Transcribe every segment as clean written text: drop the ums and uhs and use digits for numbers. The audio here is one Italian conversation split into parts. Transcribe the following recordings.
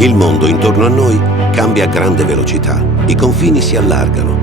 Il mondo intorno a noi cambia a grande velocità. I confini si allargano.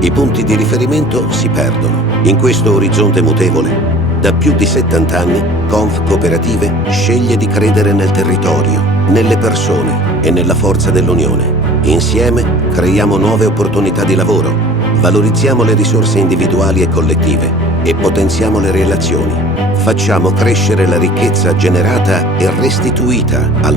I punti di riferimento si perdono. In questo orizzonte mutevole, da più di 70 anni, Conf Cooperative sceglie di credere nel territorio, nelle persone e nella forza dell'unione. Insieme creiamo nuove opportunità di lavoro, valorizziamo le risorse individuali e collettive e potenziamo le relazioni. Facciamo crescere la ricchezza generata e restituita al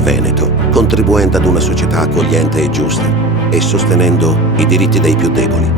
Veneto, contribuendo ad una società accogliente e giusta e sostenendo i diritti dei più deboli.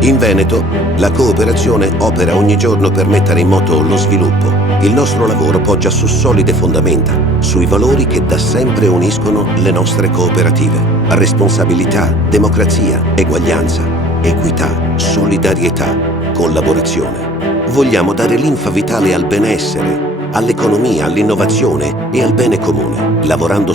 In Veneto, la cooperazione opera ogni giorno per mettere in moto lo sviluppo. Il nostro lavoro poggia su solide fondamenta, sui valori che da sempre uniscono le nostre cooperative: responsabilità, democrazia, eguaglianza, equità, solidarietà, collaborazione. Vogliamo dare linfa vitale al benessere, all'economia, all'innovazione e al bene comune, lavorando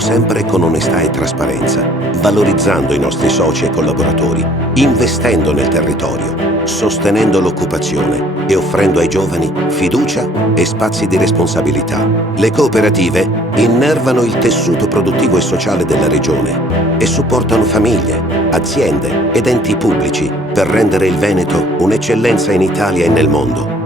sempre con onestà e trasparenza, valorizzando i nostri soci e collaboratori, investendo nel territorio, sostenendo l'occupazione e offrendo ai giovani fiducia e spazi di responsabilità. Le cooperative innervano il tessuto produttivo e sociale della regione e supportano famiglie, aziende ed enti pubblici per rendere il Veneto un'eccellenza in Italia e nel mondo,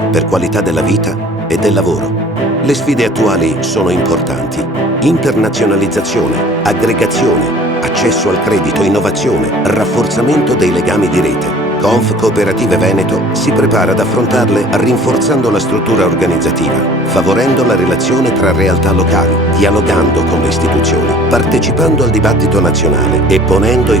per qualità della vita e del lavoro. Le sfide attuali sono importanti: internazionalizzazione, aggregazione, accesso al credito, innovazione, rafforzamento dei legami di rete. Conf Cooperative Veneto si prepara ad affrontarle rinforzando la struttura organizzativa, favorendo la relazione tra realtà locali, dialogando con le istituzioni, partecipando al dibattito nazionale e ponendo i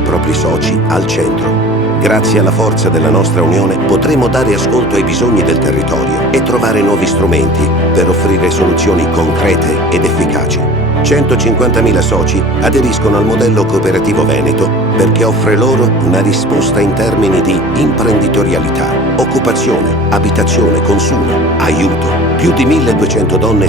propri soci al centro. Grazie alla forza della nostra unione potremo dare ascolto ai bisogni del territorio e trovare nuovi strumenti per offrire soluzioni concrete ed efficaci. 150.000 soci aderiscono al modello cooperativo Veneto perché offre loro una risposta in termini di imprenditorialità, occupazione, abitazione, consumo, aiuto. Più di 1.200 donne e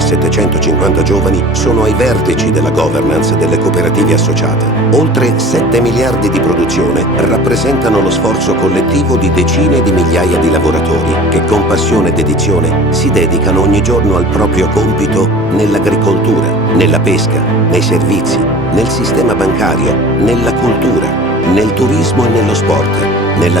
750 giovani sono ai vertici della governance delle cooperative associate. Oltre 7 miliardi di produzione rappresentano lo sforzo collettivo di decine di migliaia di lavoratori che con passione e dedizione si dedicano ogni giorno al proprio compito nell'agricoltura, nella pesca, nei servizi, nel sistema bancario, nella cultura, nel turismo e nello sport, nella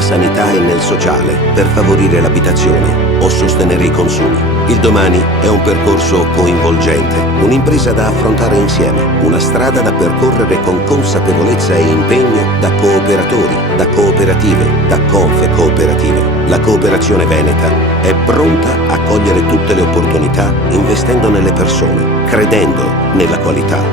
sanità e nel sociale, per favorire l'abitazione o sostenere i consumi. Il domani è un percorso coinvolgente, un'impresa da affrontare insieme, una strada da percorrere con consapevolezza e impegno da cooperatori, da cooperative, da Conf Cooperative. La cooperazione veneta è pronta a cogliere tutte le opportunità investendo nelle persone, credendo nella qualità,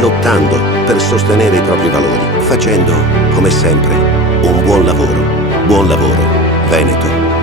lottando per sostenere i propri valori, facendo, come sempre, un buon lavoro. Buon lavoro, Veneto.